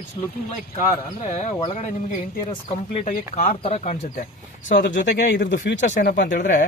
It's looking like car ಅಂದ್ರೆ ಒಳಗಡೆ ನಿಮಗೆ ಇಂಟೀರಿಯರ್ಸ್ ಕಂಪ್ಲೀಟ್ ಆಗಿ ಕಾರ್ ತರ ಕಾಣಿಸುತ್ತೆ. ಸೊ ಅದ್ರ ಜೊತೆಗೆ ಇದ್ರದ್ದು ಫ್ಯೂಚರ್ಸ್ ಏನಪ್ಪಾ ಅಂತ ಹೇಳಿದ್ರೆ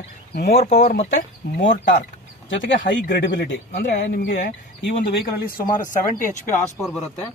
ಮೋರ್ ಪವರ್ ಮತ್ತೆ ಮೋರ್ ಟಾರ್ಕ್ ಜೊತೆಗೆ ಹೈ ಗ್ರೆಡಿಬಿಲಿಟಿ. ಅಂದ್ರೆ ನಿಮಗೆ ಈ ಒಂದು ವೆಹಿಕಲ್ ಅಲ್ಲಿ ಸುಮಾರು 70 HP ಹಾರ್ಸ್ ಪವರ್ ಬರುತ್ತೆ,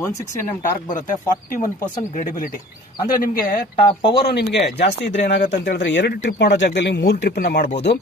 160 Nm ಟಾರ್ಕ್ ಬರುತ್ತೆ, 41% ಗ್ರೆಡಿಬಿಲಿಟಿ. ಅಂದ್ರೆ ನಿಮಗೆ ಪವರ್ ನಿಮಗೆ ಜಾಸ್ತಿ ಇದ್ರೆ ಏನಾಗುತ್ತೆ ಅಂತ ಹೇಳಿದ್ರೆ 2 ಟ್ರಿಪ್ ಮಾಡೋ ಜಾಗದಲ್ಲಿ 3 ಟ್ರಿಪ್ ನ ಮಾಡಬಹುದು.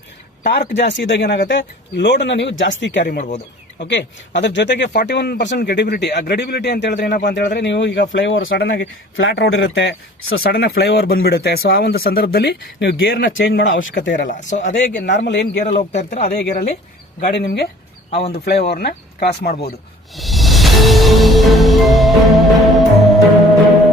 ಟಾರ್ಕ್ ಜಾಸ್ತಿ ಇದ್ದಾಗ ಏನಾಗುತ್ತೆ, ಲೋಡ್ ನ ನೀವು ಜಾಸ್ತಿ ಕ್ಯಾರಿ ಮಾಡಬಹುದು. ಓಕೆ, ಅದ್ರ ಜೊತೆಗೆ 41% ಗ್ರೆಡಿಬಿಲಿಟಿ. ಆ ಗ್ರೆಡಿಬಿಲಿಟಿ ಅಂತ ಹೇಳಿದ್ರೆ ಏನಪ್ಪಾ ಅಂತ ಹೇಳಿದ್ರೆ ನೀವು ಈಗ ಫ್ಲೈಓವರ್ ಸಡನ್ ಆಗಿ ಫ್ಲಾಟ್ ರೋಡ್ ಇರುತ್ತೆ, ಸೊ ಸಡನ್ ಆಗಿ ಫ್ಲೈಓವರ್ ಬಂದ್ಬಿಡುತ್ತೆ. ಸೊ ಆ ಒಂದು ಸಂದರ್ಭದಲ್ಲಿ ನೀವು ಗೇರ್ ನ ಚೇಂಜ್ ಮಾಡೋ ಅವಶ್ಯಕತೆ ಇರಲ್ಲ. ಸೊ ಅದೇ ನಾರ್ಮಲ್ ಏನ್ ಗೇರ್ ಅಲ್ಲಿ ಹೋಗ್ತಾ ಇರ್ತೀರೋ ಅದೇ ಗೇರ್ ಅಲ್ಲಿ ಗಾಡಿ ನಿಮಗೆ ಆ ಒಂದು ಫ್ಲೈಓವರ್ ನ ಕ್ರಾಸ್ ಮಾಡಬಹುದು.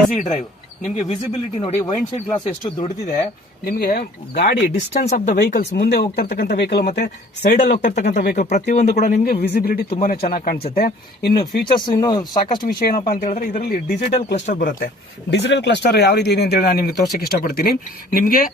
Easy drive. ನಿಮಗೆ ವಿಸಿಬಿಲಿಟಿ ನೋಡಿ, ವೈಂಡ್ ಶೀಲ್ಡ್ ಗ್ಲಾಸ್ ಎಷ್ಟು ದೊಡ್ಡದಿದೆ. ನಿಮಗೆ ಗಾಡಿ ಡಿಸ್ಟೆನ್ಸ್ ಆಫ್ ದ ವೆಹಿಕಲ್ಸ್, ಮುಂದೆ ಹೋಗ್ತಾ ಇರ್ತಕ್ಕಂಥ ವೆಹಿಕಲ್ ಮತ್ತೆ ಸೈಡ್ ಅಲ್ಲಿ ಹೋಗ್ತಾ ಇರ್ತಕ್ಕಂಥ ವೆಹಿಕಲ್ ಪ್ರತಿಯೊಂದು ಕೂಡ ನಿಮಗೆ ವಿಸಿಬಿಲಿಟಿ ತುಂಬಾನೇ ಚೆನ್ನಾಗಿ ಕಾಣಿಸುತ್ತೆ. ಇನ್ನು ಫೀಚರ್ಸ್ ಇನ್ನು ಸಾಕಷ್ಟು ವಿಷಯ ಏನಪ್ಪಾ ಅಂತ ಹೇಳಿದ್ರೆ ಇದರಲ್ಲಿ ಡಿಜಿಟಲ್ ಕ್ಲಸ್ಟರ್ ಬರುತ್ತೆ. ಡಿಜಿಟಲ್ ಕ್ಲಸ್ಟರ್ ಯಾವ ರೀತಿ ಇದೆ ಅಂತ ಹೇಳಿ ನಾನು ನಿಮ್ಗೆ ತೋರಿಸಕ್ಕೆ ಇಷ್ಟಪಡ್ತೀನಿ. ನಿಮಗೆ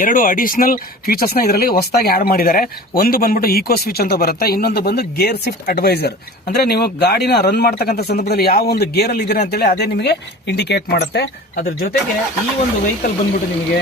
2 ಅಡಿಷನಲ್ ಫೀಚರ್ಸ್ ನ ಇದರಲ್ಲಿ ಹೊಸದಾಗಿ ಆಡ್ ಮಾಡಿದ್ದಾರೆ. ಒಂದು ಬಂದ್ಬಿಟ್ಟು ಈಕೋ ಸ್ವಿಚ್ ಅಂತ ಬರುತ್ತೆ, ಇನ್ನೊಂದು ಬಂದು ಗೇರ್ ಶಿಫ್ಟ್ ಅಡ್ವೈಸರ್. ಅಂದ್ರೆ ನೀವು ಗಾಡಿನ ರನ್ ಮಾಡ್ತಕ್ಕಂಥ ಸಂದರ್ಭದಲ್ಲಿ ಯಾವ ಒಂದು ಗೇರ್ ಅಲ್ಲಿ ಇದೀರ ಅಂತೇಳಿ ಅದೇ ನಿಮಗೆ ಇಂಡಿಕೇಟ್ ಮಾಡುತ್ತೆ. ಅದ್ರ ಜೊತೆಗೆ ಈ ಒಂದು ವೆಹಿಕಲ್ ಬಂದ್ಬಿಟ್ಟು ನಿಮಗೆ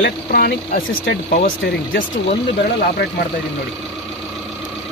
electronic assisted power steering. Just ಒಂದು ಬೆರಳಲ್ಲಿ ಆಪರೇಟ್ ಮಾಡ್ತಾ ಇದೀನಿ ನೋಡಿ,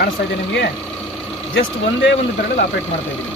ಕಾಣಿಸ್ತಾ ಇದೆ ನಿಮಗೆ? ಜಸ್ಟ್ ಒಂದೇ ಒಂದು ಬೆರಳಲ್ಲಿ ಆಪರೇಟ್ ಮಾಡ್ತಾ ಇದೀನಿ.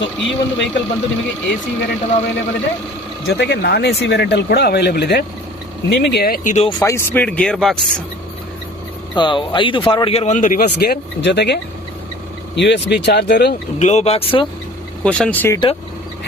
ಸೊ ಈ ಒಂದು ವೆಹಿಕಲ್ ಬಂದು ನಿಮಗೆ AC ವೇರಿಯಂಟ್ ಅಲ್ಲಿ ಅವೈಲೇಬಲ್ ಇದೆ, ಜೊತೆಗೆ ನಾನ್ AC ವೇರಿಯಂಟ್ ಅಲ್ಲಿ ಕೂಡ ಅವೈಲೇಬಲ್ ಇದೆ. ನಿಮಗೆ ಇದು 5 speed gear box, 5 forward gear, 1 reverse gear, ಜೊತೆಗೆ USB charger, glove box, cushion seat,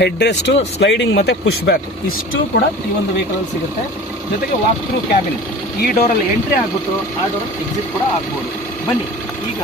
head rest, sliding ಮತ್ತೆ ಪುಷ್ ಬ್ಯಾಕ್ ಇಷ್ಟು ಕೂಡ ಈ ಒಂದು ವೆಹಿಕಲ್ ಅಲ್ಲಿ ಸಿಗುತ್ತೆ. ಜೊತೆಗೆ ವಾಕ್ ಥ್ರೂ ಕ್ಯಾಬಿನ್, ಈ ಡೋರ್ ಅಲ್ಲಿ ಎಂಟ್ರಿ ಆಗ್ಬಿಟ್ಟು ಆ ಡೋರ್ ಎಕ್ಸಿಟ್ ಕೂಡ ಆಗ್ಬೋದು. ಬನ್ನಿ ಈಗ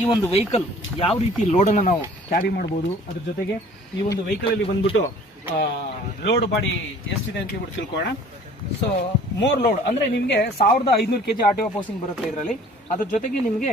ಈ ಒಂದು ವೆಹಿಕಲ್ ಯಾವ ರೀತಿ ಲೋಡ್ ಅನ್ನ ನಾವು ಕ್ಯಾರಿ ಮಾಡಬಹುದು, ಅದ್ರ ಜೊತೆಗೆ ಈ ಒಂದು ವೆಹಿಕಲ್ ಅಲ್ಲಿ ಬಂದ್ಬಿಟ್ಟು ಲೋಡ್ ಬಾಡಿ ಎಷ್ಟಿದೆ ಅಂತ ಹೇಳ್ಬಿಟ್ಟು ತಿಳ್ಕೊಳ್ಳೋಣ. ಸೊ ಮೋರ್ ಲೋಡ್ ಅಂದ್ರೆ ನಿಮಗೆ 1500 kg RTO ಪೋಸ್ಟಿಂಗ್ ಬರುತ್ತೆ ಇದರಲ್ಲಿ. ಅದ್ರ ಜೊತೆಗೆ ನಿಮಗೆ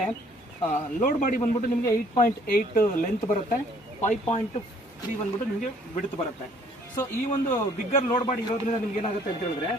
ಲೋಡ್ ಬಾಡಿ ಬಂದ್ಬಿಟ್ಟು ನಿಮಗೆ 8.8 ಲೆಂತ್ ಬರುತ್ತೆ, 5.3 ಬಂದ್ಬಿಟ್ಟು ನಿಮಗೆ ಬಿಡ್ತು ಬರುತ್ತೆ. ಸೊ ಈ ಒಂದು ಬಿಗ್ಗರ್ ಲೋಡ್ ಬಾಡಿ ಇರೋದ್ರಿಂದ ನಿಮ್ಗೆ ಏನಾಗುತ್ತೆ ಅಂತ ಹೇಳಿದ್ರೆ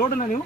ಲೋಡ್ ನ ನೀವು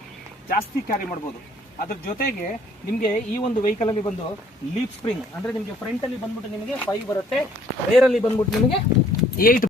ಜಾಸ್ತಿ ಕ್ಯಾರಿ ಮಾಡಬಹುದು. ಅದ್ರ ಜೊತೆಗೆ ನಿಮಗೆ ಈ ಒಂದು ವೆಹಿಕಲ್ ಅಲ್ಲಿ ಬಂದು ಲೀಪ್ ಸ್ಪ್ರಿಂಗ್ ಅಂದ್ರೆ ನಿಮಗೆ ಫ್ರಂಟ್ ಅಲ್ಲಿ ಬಂದ್ಬಿಟ್ಟು ನಿಮಗೆ 5 ಬರುತ್ತೆ, ರೇರ್ ಅಲ್ಲಿ ಬಂದ್ಬಿಟ್ಟು ನಿಮಗೆ 8